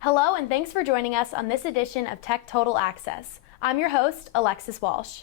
Hello, and thanks for joining us on this edition of Tech Total Access. I'm your host, Alexis Walsh.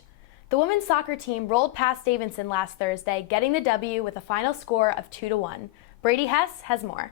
The women's soccer team rolled past Davidson last Thursday, getting the W with a final score of 2-1. Brady Hess has more.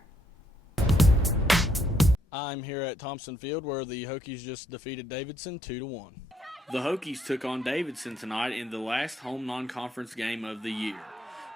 I'm here at Thompson Field where the Hokies just defeated Davidson 2-1. The Hokies took on Davidson tonight in the last home non-conference game of the year.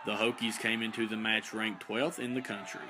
The Hokies came into the match ranked 12th in the country.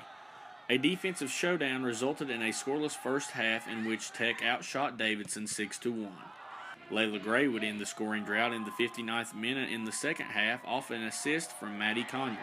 A defensive showdown resulted in a scoreless first half in which Tech outshot Davidson 6-1. Layla Gray would end the scoring drought in the 59th minute in the second half off an assist from Maddie Conyers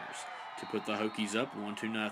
to put the Hokies up 1-0.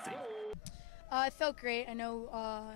It felt great. I know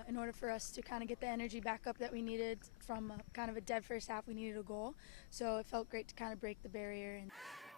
in order for us to kind of get the energy back up that we needed from kind of a dead first half, we needed a goal. So it felt great to kind of break the barrier.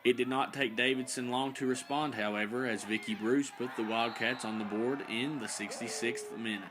It did not take Davidson long to respond, however, as Vicky Bruce put the Wildcats on the board in the 66th minute.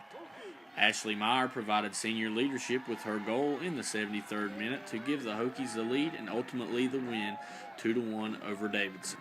Ashley Meyer provided senior leadership with her goal in the 73rd minute to give the Hokies the lead and ultimately the win 2-1 over Davidson.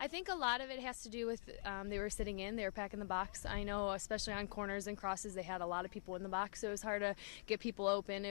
I think a lot of it has to do with they were sitting in, they were packing the box. I know especially on corners and crosses they had a lot of people in the box, so it was hard to get people open.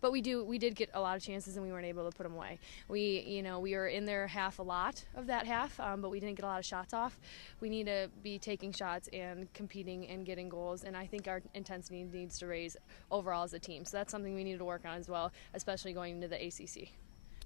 But we did get a lot of chances and we weren't able to put them away. We were in their half a lot of that half, but we didn't get a lot of shots off. We need to be taking shots and competing and getting goals, and I think our intensity needs to raise overall as a team. So that's something we need to work on as well, especially going into the ACC.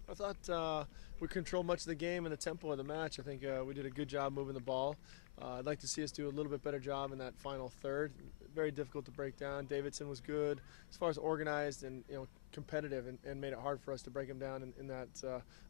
I thought we controlled much of the game and the tempo of the match. I think we did a good job moving the ball. I'd like to see us do a little bit better job in that final third. Very difficult to break down. Davidson was good as far as organized and competitive, and made it hard for us to break them down in that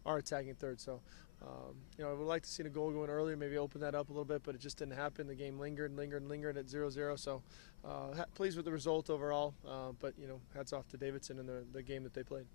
our attacking third. So I would like to see the goal going earlier, maybe open that up a little bit, but it just didn't happen. The game lingered at 0-0. So pleased with the result overall, but hats off to Davidson and the game that they played.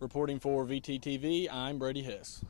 Reporting for VTTV, I'm Brady Hess.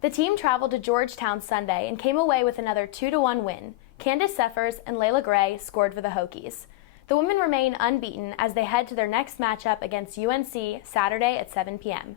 The team traveled to Georgetown Sunday and came away with another 2-1 win. Candace Seffers and Layla Gray scored for the Hokies. The women remain unbeaten as they head to their next matchup against UNC Saturday at 7 p.m.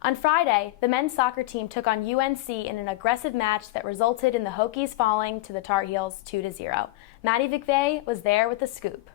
On Friday, the men's soccer team took on UNC in an aggressive match that resulted in the Hokies falling to the Tar Heels 2-0. Maddie McVeigh was there with the scoop.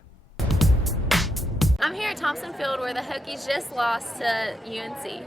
I'm here at Thompson Field where the Hokies just lost to UNC.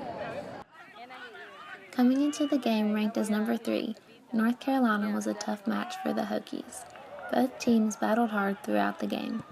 Coming into the game ranked as number 3, North Carolina was a tough match for the Hokies. Both teams battled hard throughout the game.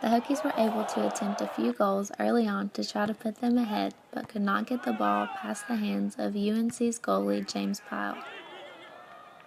The Hokies were able to attempt a few goals early on to try to put them ahead, but could not get the ball past the hands of UNC's goalie James Pyle.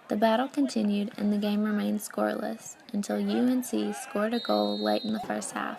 The battle continued and the game remained scoreless until UNC scored a goal late in the first half.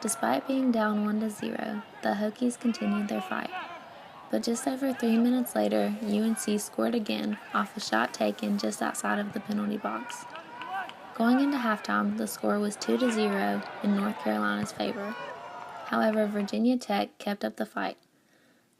Despite being down 1-0, the Hokies continued their fight. But just over 3 minutes later, UNC scored again off a shot taken just outside of the penalty box. Going into halftime, the score was 2-0 in North Carolina's favor. However, Virginia Tech kept up the fight.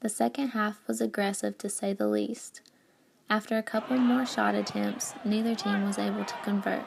The second half was aggressive to say the least. After a couple more shot attempts, neither team was able to convert.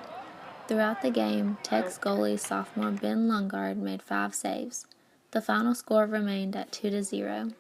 Throughout the game, Tech's goalie sophomore Ben Lungard made 5 saves. The final score remained at 2-0.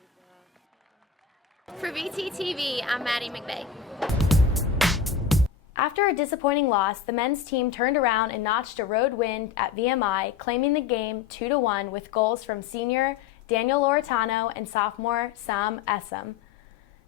For VTTV, I'm Maddie McVeigh. After a disappointing loss, the men's team turned around and notched a road win at VMI, claiming the game 2-1 with goals from senior Daniel Loretano and sophomore Sam Essam.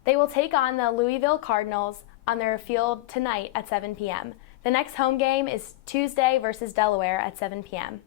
They will take on the Louisville Cardinals on their field tonight at 7 p.m. The next home game is Tuesday versus Delaware at 7 p.m.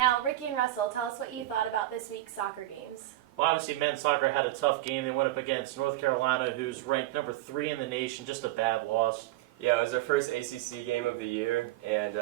Now, Ricky and Russell, tell us what you thought about this week's soccer games. Well, obviously, men's soccer had a tough game. They went up against North Carolina, who's ranked number 3 in the nation. Just a bad loss. Yeah, it was our first ACC game of the year, and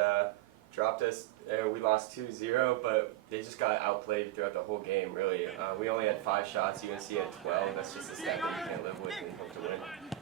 dropped us. We lost 2-0, but they just got outplayed throughout the whole game, really. We only had 5 shots. UNC had 12. That's just a stat that you can't live with and hope to win.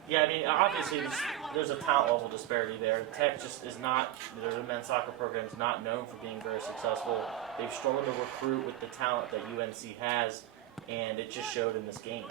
Yeah, I mean, obviously, there's a talent level disparity there. Tech just is not, their men's soccer program is not known for being very successful. They've struggled to recruit with the talent that UNC has, and it just showed in this game.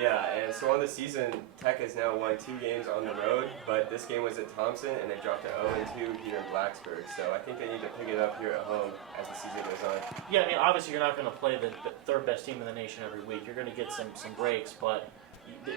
Yeah, and so on the season, Tech has now won 2 games on the road, but this game was at Thompson, and they dropped to 0-2 here in Blacksburg. So I think they need to pick it up here at home as the season goes on. Yeah, I mean, obviously you're not going to play the third best team in the nation every week. You're going to get some breaks, but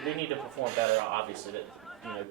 they need to perform better, obviously.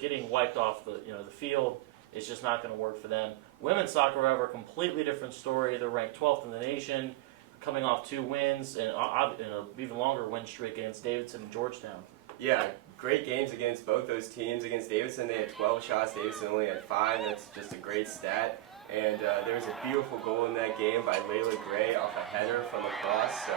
getting wiped off the field is just not going to work for them. Women's soccer, however, a completely different story. They're ranked 12th in the nation, coming off 2 wins and an even longer win streak against Davidson and Georgetown. Yeah, great games against both those teams. Against Davidson, they had 12 shots. Davidson only had 5. That's just a great stat. And there was a beautiful goal in that game by Layla Gray off a header from across. So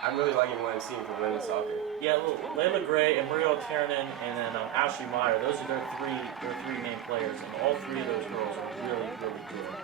I'm really liking what I'm seeing from women's soccer. Yeah, Layla Gray and Maria Tiernan and then Ashley Meyer, those are their three main players. And all 3 of those girls are really, really good.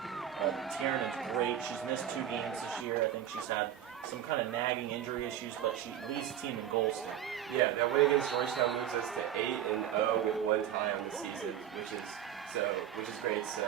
Tiernan's great. She's missed 2 games this year. I think she's had some kind of nagging injury issues, but she leads the team in goals still. Yeah, that win against Georgetown moves us to 8-0 with 1 tie on the season, which is great. So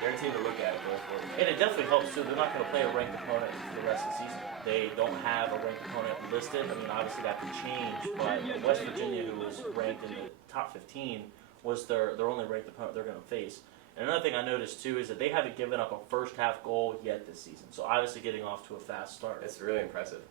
they're a team to look at going forward. And it definitely helps too. They're not going to play a ranked opponent for the rest of the season. They don't have a ranked opponent listed. I mean, obviously that could change, but West Virginia, who was ranked in the top 15, was their only ranked opponent they're going to face. And another thing I noticed too is that they haven't given up a first half goal yet this season. So obviously getting off to a fast start. That's really impressive.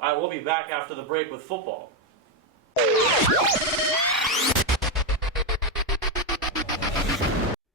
All right, we'll be back after the break with football.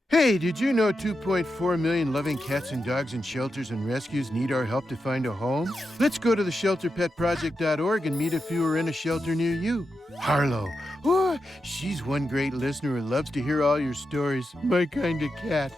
Hey, did you know 2.4 million loving cats and dogs in shelters and rescues need our help to find a home? Let's go to theshelterpetproject.org and meet a few who are in a shelter near you. Harlow, oh, she's one great listener who loves to hear all your stories. My kind of cat.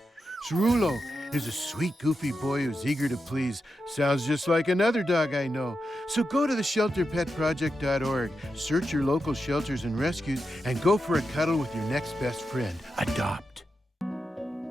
Cerulo is a sweet, goofy boy who's eager to please. Sounds just like another dog I know. So go to theshelterpetproject.org, search your local shelters and rescues, and go for a cuddle with your next best friend. Adopt.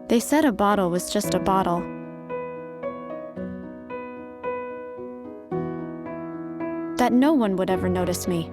They said a bottle was just a bottle. That no one would ever notice me.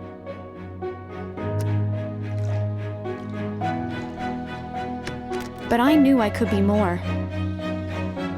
But I knew I could be more.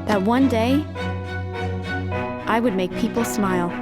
That one day, I would make people smile.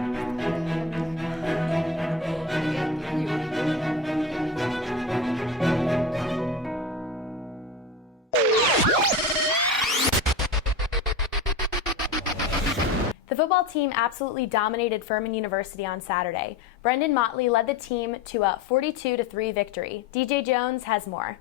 The football team absolutely dominated Furman University on Saturday. Brendan Motley led the team to a 42-3 victory. DJ Jones has more.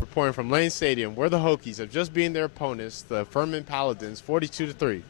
Reporting from Lane Stadium, where the Hokies have just beaten their opponents, the Furman Paladins, 42-3.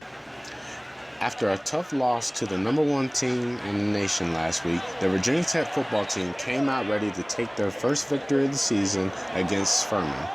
After a tough loss to the #1 team in the nation last week, the Virginia Tech football team came out ready to take their first victory of the season against Furman.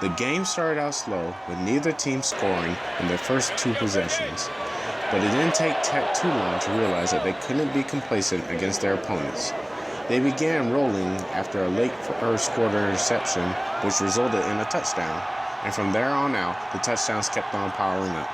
The game started out slow, with neither team scoring in their first 2 possessions. But it didn't take Tech too long to realize that they couldn't be complacent against their opponents. They began rolling after a late first quarter interception, which resulted in a touchdown. And from there on out, the touchdowns kept on piling up.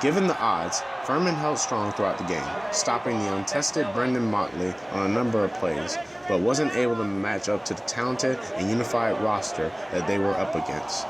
Given the odds, Furman held strong throughout the game, stopping the untested Brendan Motley on a number of plays, but wasn't able to match up to the talented and unified roster that they were up against.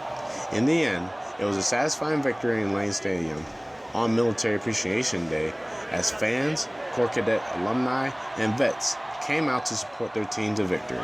In the end, it was a satisfying victory in Lane Stadium on Military Appreciation Day, as fans, Corps Cadet alumni, and vets came out to support their team to victory.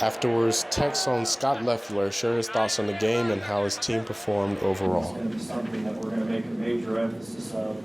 Afterwards, Tech's own Scott Leffler shared his thoughts on the game and how his team performed overall. It's going to be something that we're going to make a major emphasis of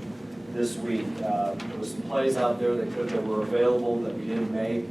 this week. There was some plays out there that were available that we didn't make.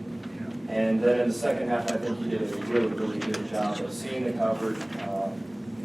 And then in the second half, I think he did a really, really good job of seeing the coverage,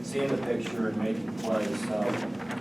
seeing the picture, and making plays. So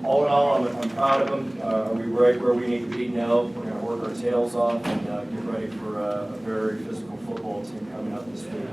all in all, I'm proud of him. Are we right where we need to be? No. We're going to work our tails off and get ready for a very physical football team coming up this week.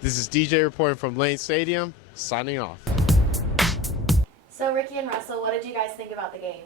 This is DJ reporting from Lane Stadium, signing off. So Ricky and Russell, what did you guys think about the game?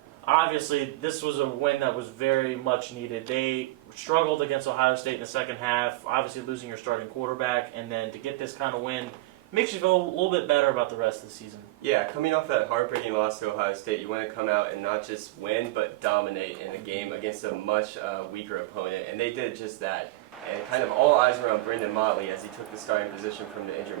Obviously, this was a win that was very much needed. They struggled against Ohio State in the second half, obviously losing your starting quarterback, and then to get this kind of win makes you feel a little bit better about the rest of the season. Yeah, coming off that heartbreaking loss to Ohio State, you want to come out and not just win, but dominate in a game against a much weaker opponent, and they did just that. And kind of all eyes were on Brendan Motley as he took the starting position from the injured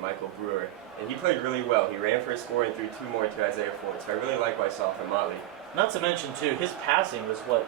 Michael Brewer. And he played really well. He ran for a score and threw 2 more to Isaiah Ford. So I really like what I saw from Motley. Not to mention, too, his passing was what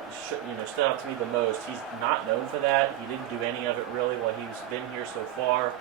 stood out to me the most. He's not known for that. He didn't do any of it really while he's been here so far.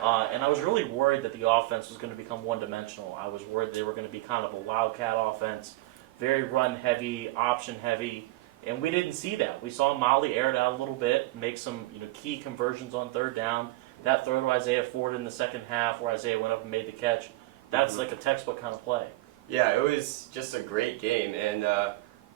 And I was really worried that the offense was going to become one-dimensional. I was worried they were going to be kind of a wildcat offense, very run-heavy, option-heavy. And we didn't see that. We saw Motley air it out a little bit, make some key conversions on third down. That throw to Isaiah Ford in the second half where Isaiah went up and made the catch, that's like a textbook kind of play. Yeah, it was just a great game, and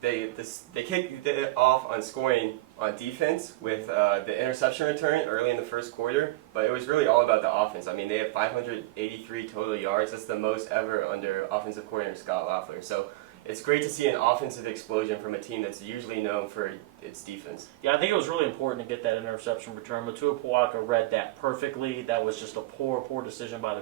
they kicked it off on scoring on defense with the interception return early in the first quarter, but it was really all about the offense. I mean, they had 583 total yards. That's the most ever under offensive coordinator Scott Loeffler. So it's great to see an offensive explosion from a team that's usually known for its defense. Yeah, I think it was really important to get that interception return. Matua Puaka read that perfectly. That was just a poor decision by the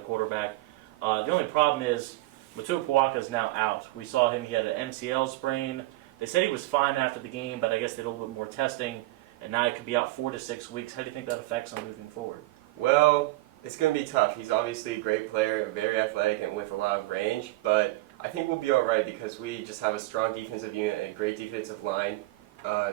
quarterback. The only problem is Matua Puaka is now out. We saw him, he had an MCL sprain. They said he was fine after the game, but I guess they did a little bit more testing, and now he could be out 4 to 6 weeks. How do you think that affects him moving forward? Well, it's going to be tough. He's obviously a great player, very athletic, and with a lot of range, but I think we'll be all right because we just have a strong defensive unit and a great defensive line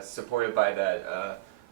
supported by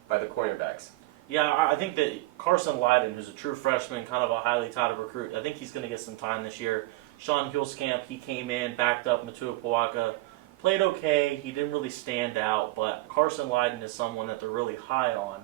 by the cornerbacks. Yeah, I think that Carson Lyden, who's a true freshman, kind of a highly touted recruit, I think he's going to get some time this year. Sean Hulskamp, he came in, backed up Matua Puaka, played okay. He didn't really stand out, but Carson Lyden is someone that they're really high on,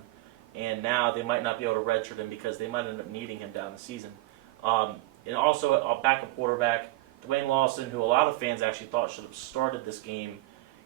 and now they might not be able to redshirt him because they might end up needing him down the season. And also a backup quarterback, Dwayne Lawson, who a lot of fans actually thought should have started this game.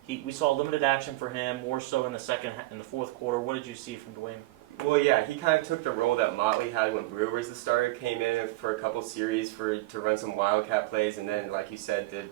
We saw limited action for him, more so in the fourth quarter. What did you see from Dwayne? Well, yeah, he kind of took the role that Motley had when Brewer was the starter, came in for a couple series to run some wildcat plays, and then, like you said, did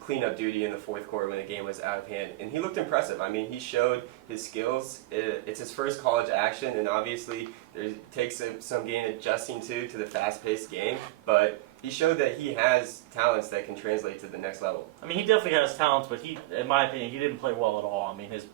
cleanup duty in the fourth quarter when the game was out of hand. And he looked impressive. I mean, he showed his skills. It's his first college action, and obviously it takes some getting adjusting to the fast-paced game, but he showed that he has talents that can translate to the next level. I mean, he definitely has talents, but in my opinion, he didn't play well at all. I mean, his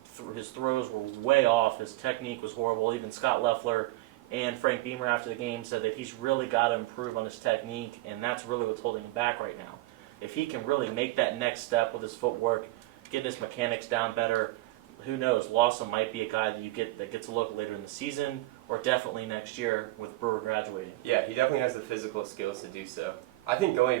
throws were way off. His technique was horrible. Even Scott Loeffler and Frank Beamer after the game said that he's really got to improve on his technique, and that's really what's holding him back right now. If he can really make that next step with his footwork, get his mechanics down better, who knows? Lawson might be a guy that gets a look later in the season, or definitely next year with Brewer graduating. Yeah, he definitely has the physical skills to do so. I think going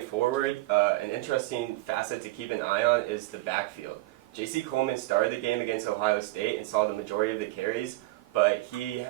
forward, an interesting facet to keep an eye on is the backfield. J.C. Coleman started the game against Ohio State and saw the majority of the carries, but he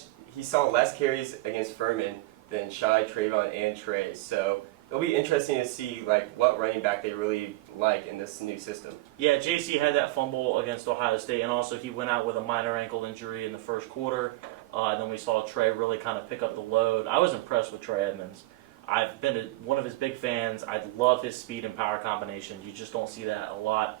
saw less carries against Furman than Shai, Trayvon, and Trey. So it'll be interesting to see what running back they really like in this new system. Yeah, JC had that fumble against Ohio State, and also he went out with a minor ankle injury in the first quarter. And then we saw Trey really kind of pick up the load. I was impressed with Trey Edmonds. I've been one of his big fans. I love his speed and power combination. You just don't see that a lot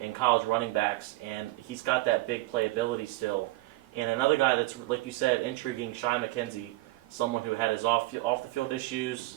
in college running backs, and he's got that big playability still. And another guy that's, like you said, intriguing, Shai McKenzie, someone who had his off the field issues,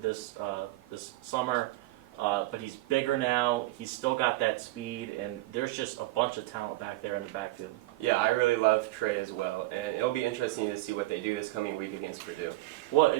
this summer, but he's bigger now. He's still got that speed, and there's just a bunch of talent back there in the backfield. Yeah, I really love Trey as well, and it'll be interesting to see what they do this coming week against Purdue. Well,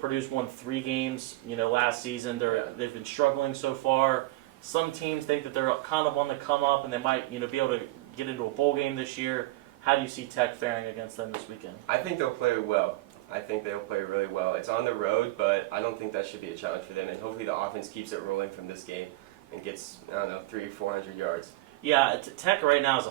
Purdue's won 3 games, last season. They've been struggling so far. Some teams think that they're kind of on the come up, and they might, be able to get into a bowl game this year. How do you see Tech faring against them this we00weekend? I think they'll play well. I think they'll play really well. It's on the road, but I don't think that should be a challenge for them. And hopefully the offense keeps it rolling from this game and gets, 300-400 yards. Yeah, Tech right now is a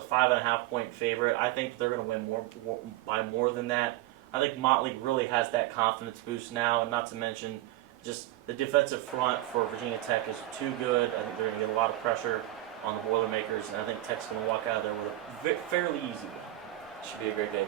5.5-point favorite. I think they're going to win by more than that. I think Motley really has that confidence boost now, and not to mention just the defensive front for Virginia Tech is too good. I think they're going to get a lot of pressure on the Boilermakers, and I think Tech's going to walk out of there with a fairly easy win. Should be a great game.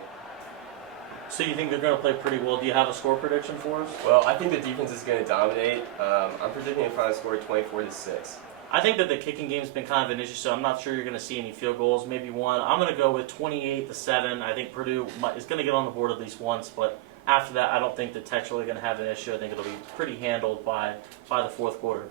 So you think they're going to play pretty well? Do you have a score prediction for us? Well, I think the defense is going to dominate. I'm predicting a final score 24-6. I think that the kicking game's been kind of an issue, so I'm not sure you're going to see any field goals, maybe one. I'm going to go with 28-7. I think Purdue is going to get on the board at least once, but after that, I don't think that Tech's really going to have an issue. I think it'll be pretty handled by the fourth quarter.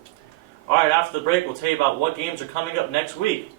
All right, after the break, we'll tell you about what games are coming up next week.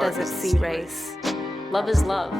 doesn't see race. Love is love.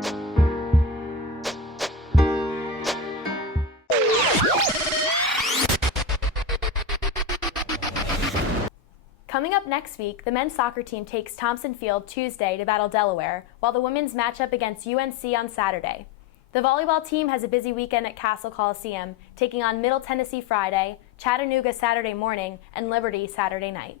Coming up next week, the men's soccer team takes Thompson Field Tuesday to battle Delaware, while the women's match up against UNC on Saturday. The volleyball team has a busy weekend at Castle Coliseum, taking on Middle Tennessee Friday, Chattanooga Saturday morning, and Liberty Saturday night.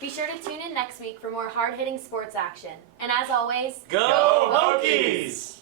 Be sure to tune in next week for more hard-hitting sports action. And as always, Go Hokies!